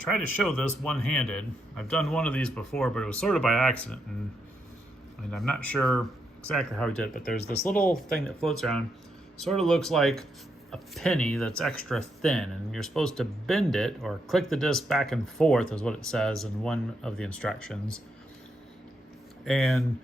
try to show this one-handed. I've done one of these before, but it was sort of by accident, and I'm not sure exactly how I did it, but there's this little thing that floats around. Sort of looks like a penny that's extra thin, and you're supposed to bend it or click the disc back and forth is what it says in one of the instructions. And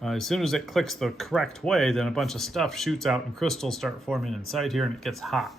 as soon as it clicks the correct way, then a bunch of stuff shoots out and crystals start forming inside here and it gets hot.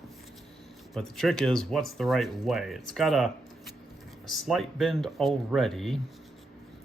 But the trick is, what's the right way? It's got a slight bend already,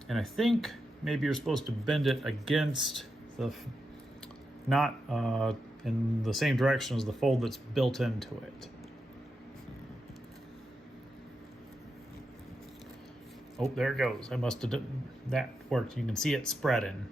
and I think maybe you're supposed to bend it against the, not in the same direction as the fold that's built into it. Oh, there it goes. I must have done that worked. You can see it spreading.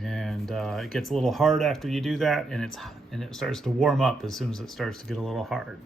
And it gets a little hard after you do that, and it starts to warm up as soon as it starts to get a little hard.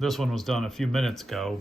This one was done a few minutes ago,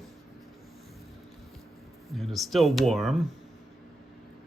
and it's still warm.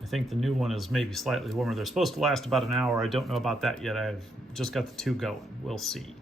I think the new one is maybe slightly warmer. They're supposed to last about an hour. I don't know about that yet. I've just got the two going. We'll see.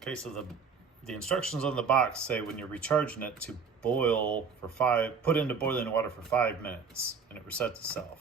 Okay, so the instructions on the box say when you're recharging it to boil for put into boiling water for 5 minutes, and it resets itself.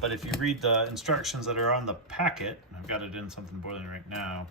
But if you read the instructions that are on the packet, I've got it in something boiling right now,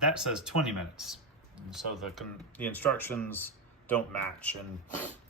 that says 20 minutes. And so the instructions don't match. And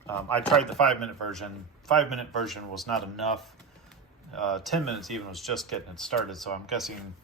I tried the 5-minute version. 5-minute version was not enough. 10 minutes even was just getting it started. So I'm guessing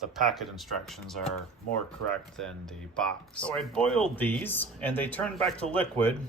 the packet instructions are more correct than the box. So I boiled these and they turned back to liquid.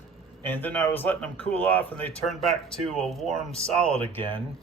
And then I was letting them cool off and they turned back to a warm solid again.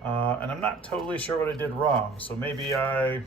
And I'm not totally sure what I did wrong, so maybe I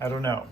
don't know.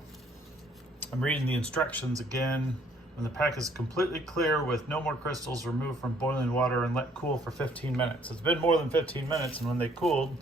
I'm reading the instructions again. When the pack is completely clear with no more crystals, remove from boiling water and let cool for 15 minutes. It's been more than 15 minutes, and when they cooled,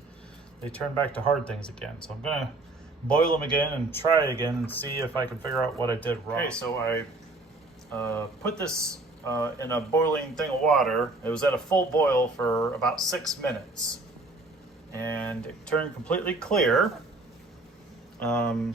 they turned back to hard things again. So I'm gonna boil them again and try again and see if I can figure out what I did wrong. Okay, so I put this in a boiling thing of water. It was at a full boil for about 6 minutes. And it turned completely clear. And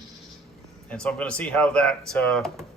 so I'm going to see how that,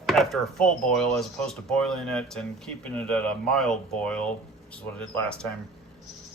after a full boil, as opposed to boiling it and keeping it at a mild boil, which is what I did last time,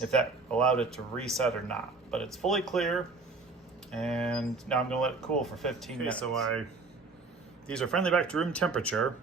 if that allowed it to reset or not. But it's fully clear, and now I'm going to let it cool for 15 minutes. So these are friendly back to room temperature,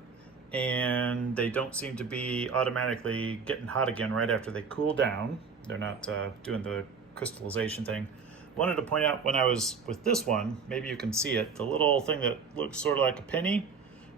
and they don't seem to be automatically getting hot again right after they cool down. They're not doing the crystallization thing. Wanted to point out when I was with this one, maybe you can see it, the little thing that looks sort of like a penny.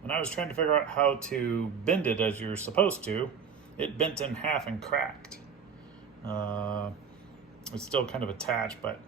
When I was trying to figure out how to bend it as you're supposed to, it bent in half and cracked. It's still kind of attached, but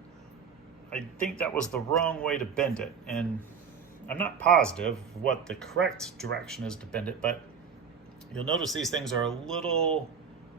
I think that was the wrong way to bend it. And I'm not positive what the correct direction is to bend it, but you'll notice these things are a little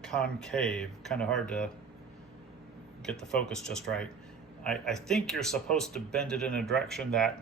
concave, kind of hard to get the focus just right. I think you're supposed to bend it in a direction that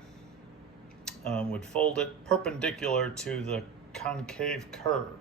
would fold it perpendicular to the concave curve.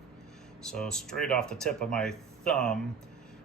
So straight off the tip of my thumb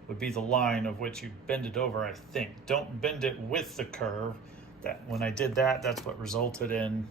would be the line of which you bend it over, I think. Don't bend it with the curve. That when I did that, that's what resulted in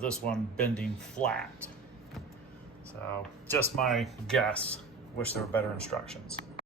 this one bending flat. So just my guess. Wish there were better instructions.